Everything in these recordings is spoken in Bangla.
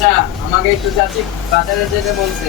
চাচা আমাকে একটু চাচি বাজারে যেতে বলছে।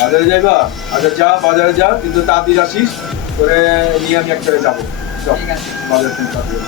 বাজারে যাইবা? আচ্ছা যা, বাজারে যা, কিন্তু তাড়াতাড়ি আসিস, করে নিয়ে আমি একসাথে যাবো। চল ঠিক আছে। বাজার থেকে তাড়াতাড়ি।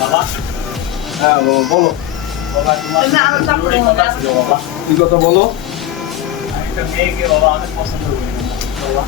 বাবা, হ্যাঁ বলো, বাবা তোমার জরুরি কথা ছিল বাবা। কি কথা বলো? আমি একটা মেয়েকে বাবা অনেক পছন্দ করি বাবা।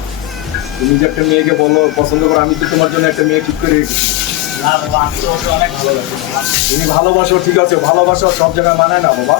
তুমি যে একটা মেয়েকে বলো পছন্দ করো, আমি তো তোমার জন্য একটা মেয়ে ঠিক করে রেখেছি। না বাবা, আমি তো ওকে অনেক ভালোবাসি বাবা। তুমি ভালোবাসো, ঠিক আছে, ভালোবাসা সব জায়গায় মানায় না বাবা।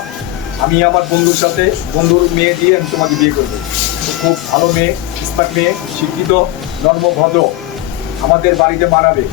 আমি আমার বন্ধুর সাথে, বন্ধুর মেয়ে দিয়ে আমি তোমাকে বিয়ে করবো। তো খুব ভালো মেয়ে, স্মার্ট মেয়ে, শিক্ষিত, নম্র, ভদ্র, আমাদের বাড়িতে মানাবে।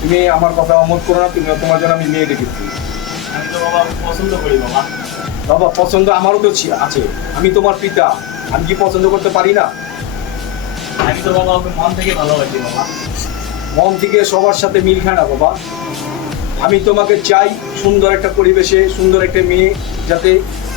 তুমি আমার কথা অমত করো না, তুমি তোমার জন্য আমি মেয়ে দেখেছি। আমি তো বাবা ওকে পছন্দ করি বাবা। বাবা পছন্দ আমারও তো আছে, আমি তোমার পিতা, আমি কি পছন্দ করতে পারি না? আমি তো বাবা ওকে মন থেকে ভালোবাসি বাবা। মন থেকে সবার সাথে মিল খায় না বাবা। আমি তোমাকে চাই সুন্দর একটা পরিবেশে, সুন্দর একটা মেয়ে, যাতে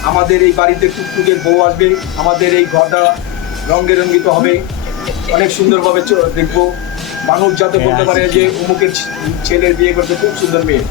আমাদের এই বাড়িতে টুকটুকে বউ আসবে, আমাদের এই ঘরটা রঙে রঙ্গিত হবে, অনেক সুন্দরভাবে দেখবো। মানুষ যাতে বলতে পারে যে অমুকের ছেলের বিয়ে করতে খুব সুন্দর মেয়ে।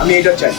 আমি এটা চাই।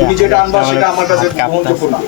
তুমি যেটা আনবা সেটা আমার কাছে গ্রহণযোগ্য না।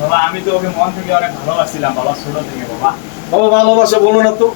বাবা আমি তো ওকে মন থেকে অনেক ভালোবাসছিলাম বাবা, ছোট থেকে বাবা। বাবা ভালোবাসা বলো না তো,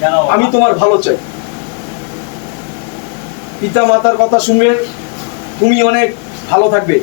কেন বাবা? আমি তোমার ভালো চাই। পিতা মাতার কথা শুনবে, তুমি অনেক ভালো থাকবে।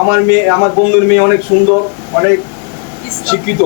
আমার মেয়ে, আমার বন্ধুর মেয়ে অনেক সুন্দর, অনেক শিক্ষিত,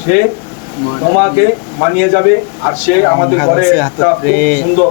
সে তোমাকে মানিয়ে যাবে। আর সে আমাদের ঘরে একটা খুব সুন্দর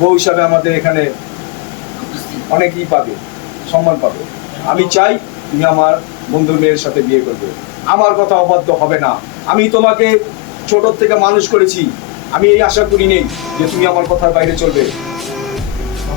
বউ হিসাবে আমাদের এখানে অনেকই পাবে, সম্মান পাবে। আমি চাই তুমি আমার বন্ধুর মেয়ের সাথে বিয়ে করবে। আমার কথা অবাধ্য হবে না। আমি তোমাকে ছোট থেকে মানুষ করেছি, আমি এই আশা করি নেই যে তুমি আমার কথার বাইরে চলবে।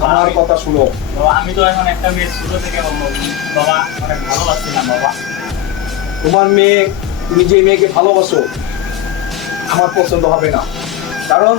আমার কথা শুনো বাবা, আমি তো এখন একটা মেয়ে ছোট থেকে বাবা অনেক ভালোবাসছিলাম বাবা। তোমার মেয়ে, তুমি যে মেয়েকে ভালোবাসো আমার পছন্দ হবে না, কারণ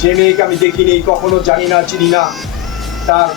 সে মেয়েকে আমি দেখিনি, কখনো জানি না, চিনি না, তার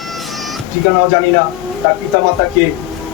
ঠিকানাও জানি না, তার পিতা মাতাকে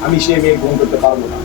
আমি সে মেয়ে গ্রহণ করতে পারবো না।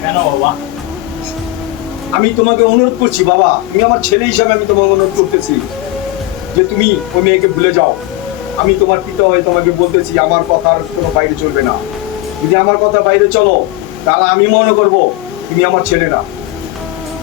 কেন বাবা? আমি তোমাকে অনুরোধ করছি বাবা, তুমি আমার ছেলে হিসাবে আমি তোমাকে অনুরোধ করতেছি যে তুমি ওই মেয়েকে ভুলে যাও। আমি তোমার পিতা হয়ে তোমাকে বলতেছি আমার কথার কোনো বাইরে চলবে না। যদি আমার কথা বাইরে চলো তাহলে আমি মনে করব তুমি আমার ছেলে না।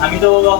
আমি তো বাবা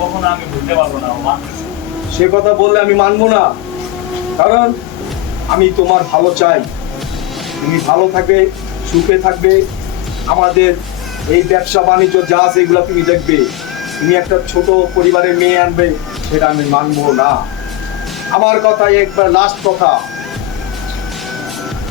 কখনো আমি ভুলতে পারবো না বাবা। সে কথা বললে আমি মানবো না, কারণ আমি তোমার ভালো চাই। তুমি ভালো থাকবে, সুখে থাকবে, আমাদের এই ব্যবসা বাণিজ্য যা আছে এগুলো তুমি দেখবে। তুমি একটা ছোট পরিবারের মেয়ে আনবে, সেটা আমি মানবো না। আমার কথা একবার লাস্ট কথা,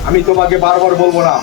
আমি তোমাকে বারবার বলবো না।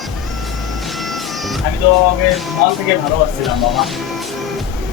আমি তো ওকে মন থেকে ভালোবাসছিলাম বাবা।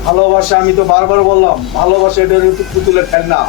ভালোবাসা, আমি তো বারবার বললাম, ভালোবাসা এটা পুতুলের খেলনা,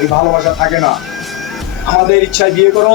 এই ভালোবাসা থাকে না। আমাদের ইচ্ছায় বিয়ে করো,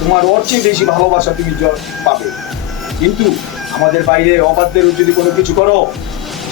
তোমার ওর চেয়ে বেশি ভালোবাসা তুমি পাবে। কিন্তু আমাদের বাইরে অবাধ্যের যদি কোনো কিছু করো,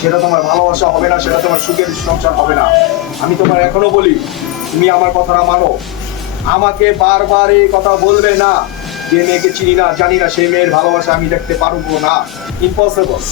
সেটা তোমার ভালোবাসা হবে না, সেটা তোমার সুখের সংসার হবে না। আমি তোমার এখনো বলি, তুমি আমার কথাটা মানো। আমাকে বারবার এই কথা বলবে না যে মেয়েকে চিনি না, জানি না, সেই মেয়ের ভালোবাসা আমি দেখতে পারবো না, ইম্পসিবল।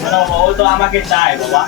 কেন বাবা? ও তো আমাকে চায় বাবা।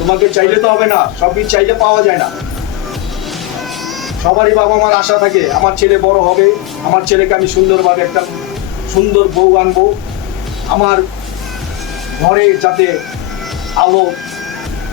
তোমাকে চাইলে তো হবে না, সব কিছু চাইলে পাওয়া যায় না। সবারই বাবা মার আশা থাকে আমার ছেলে বড় হবে, আমার ছেলেকে আমি সুন্দরভাবে একটা সুন্দর বউ আনবো, আমার ঘরে যাতে আলো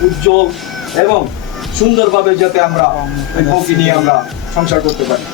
উজ্জ্বল এবং সুন্দরভাবে যাতে আমরা ওই বউকে নিয়ে আমরা সংসার করতে পারি।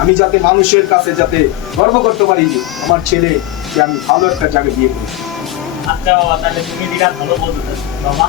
আমি যাতে মানুষের কাছে যাতে গর্ব করতে পারি যে আমার ছেলেকে আমি ভালো একটা জায়গায় বিয়ে করি। আচ্ছা বাবা, তাহলে তুমি যেটা ভালো বলতে বাবা,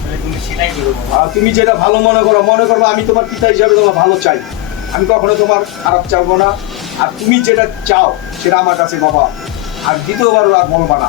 তাহলে তুমি সেটাই করো বাবা। আর তুমি যেটা ভালো মনে করবো আমি তোমার পিতা হিসাবে তোমার ভালো চাই, আমি কখনো তোমার খারাপ চাইবো না। আর তুমি যেটা চাও সেটা আমার কাছে বাবা আর দ্বিতীয়বার আর বলবা না।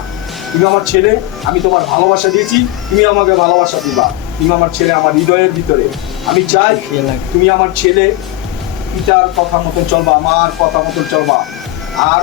তুমি আমার ছেলে, আমি তোমার ভালোবাসা দিয়েছি, তুমি আমাকে ভালোবাসা দিবা। তুমি আমার ছেলে, আমার হৃদয়ের ভিতরে। আমি চাই তুমি আমার ছেলে, পিতার কথা মতন চলবা, আমার কথা মতন চলবা। আর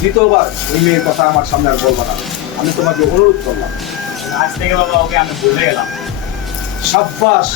দ্বিতীয়বার ওই মেয়ের কথা আমার সামনে আর বলবা না, আমি তোমাকে অনুরোধ করলাম। আজ থেকে বাবা ওকে আমি ভুলে গেলাম। সাব্বাস,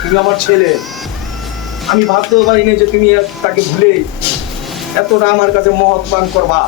তুমি আমার ছেলে। আমি ভাবতেও পারিনি যে তুমি তাকে ভুলে এতটা আমার কাছে মহৎ করবা।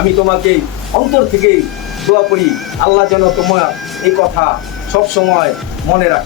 আমি তোমাকে অন্তর থেকেই দোয়া করি, আল্লাহ যেন তোমার এই কথা সব সময় মনে রাখ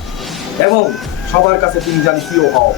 এবং সবার কাছে তুমি জানি প্রিয় হও।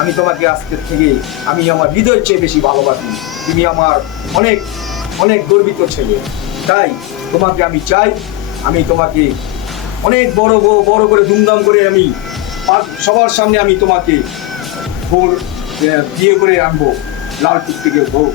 আমি তোমাকে আজকের থেকে আমি আমার হৃদয়ের চেয়ে বেশি ভালোবাসি। তুমি আমার অনেক অনেক গর্বিত ছেলে, তাই তোমাকে আমি চাই আমি তোমাকে অনেক বড় করে ধুমধাম করে আমি সবার সামনে আমি তোমাকে বিয়ে করে আনবো লালপুর থেকে হোক।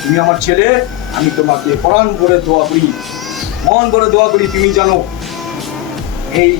তুমি আমার ছেলে, আমি তোমাকে প্রাণ ভরে দোয়া করি, মন ভরে দোয়া করি তুমি জানো এই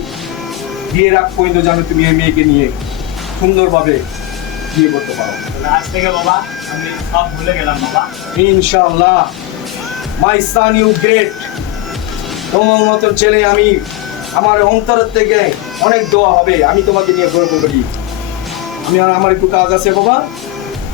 বিয়ের আগ পর্যন্ত জানো তুমি এই মেয়েকে নিয়ে সুন্দরভাবে বিয়ে করতে পারো। তাহলে আজ থেকে বাবা আমি সব ভুলে গেলাম বাবা। ইনশাআল্লাহ, মাই সান ইউ গ্রেট। তোমার মতো ছেলে আমি আমার অন্তরের থেকে অনেক দোয়া হবে, আমি তোমাকে নিয়ে গর্ব করি। আমার একটু কাজ আছে বাবা,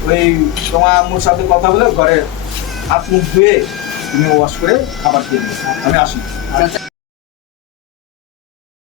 ওই তোমার আম্মুর সাথে কথা বলে ঘরে হাত মুখ ধুয়ে তুমি ওয়াশ করে খাবার দিয়ে দিও। আমি আসি। চাচা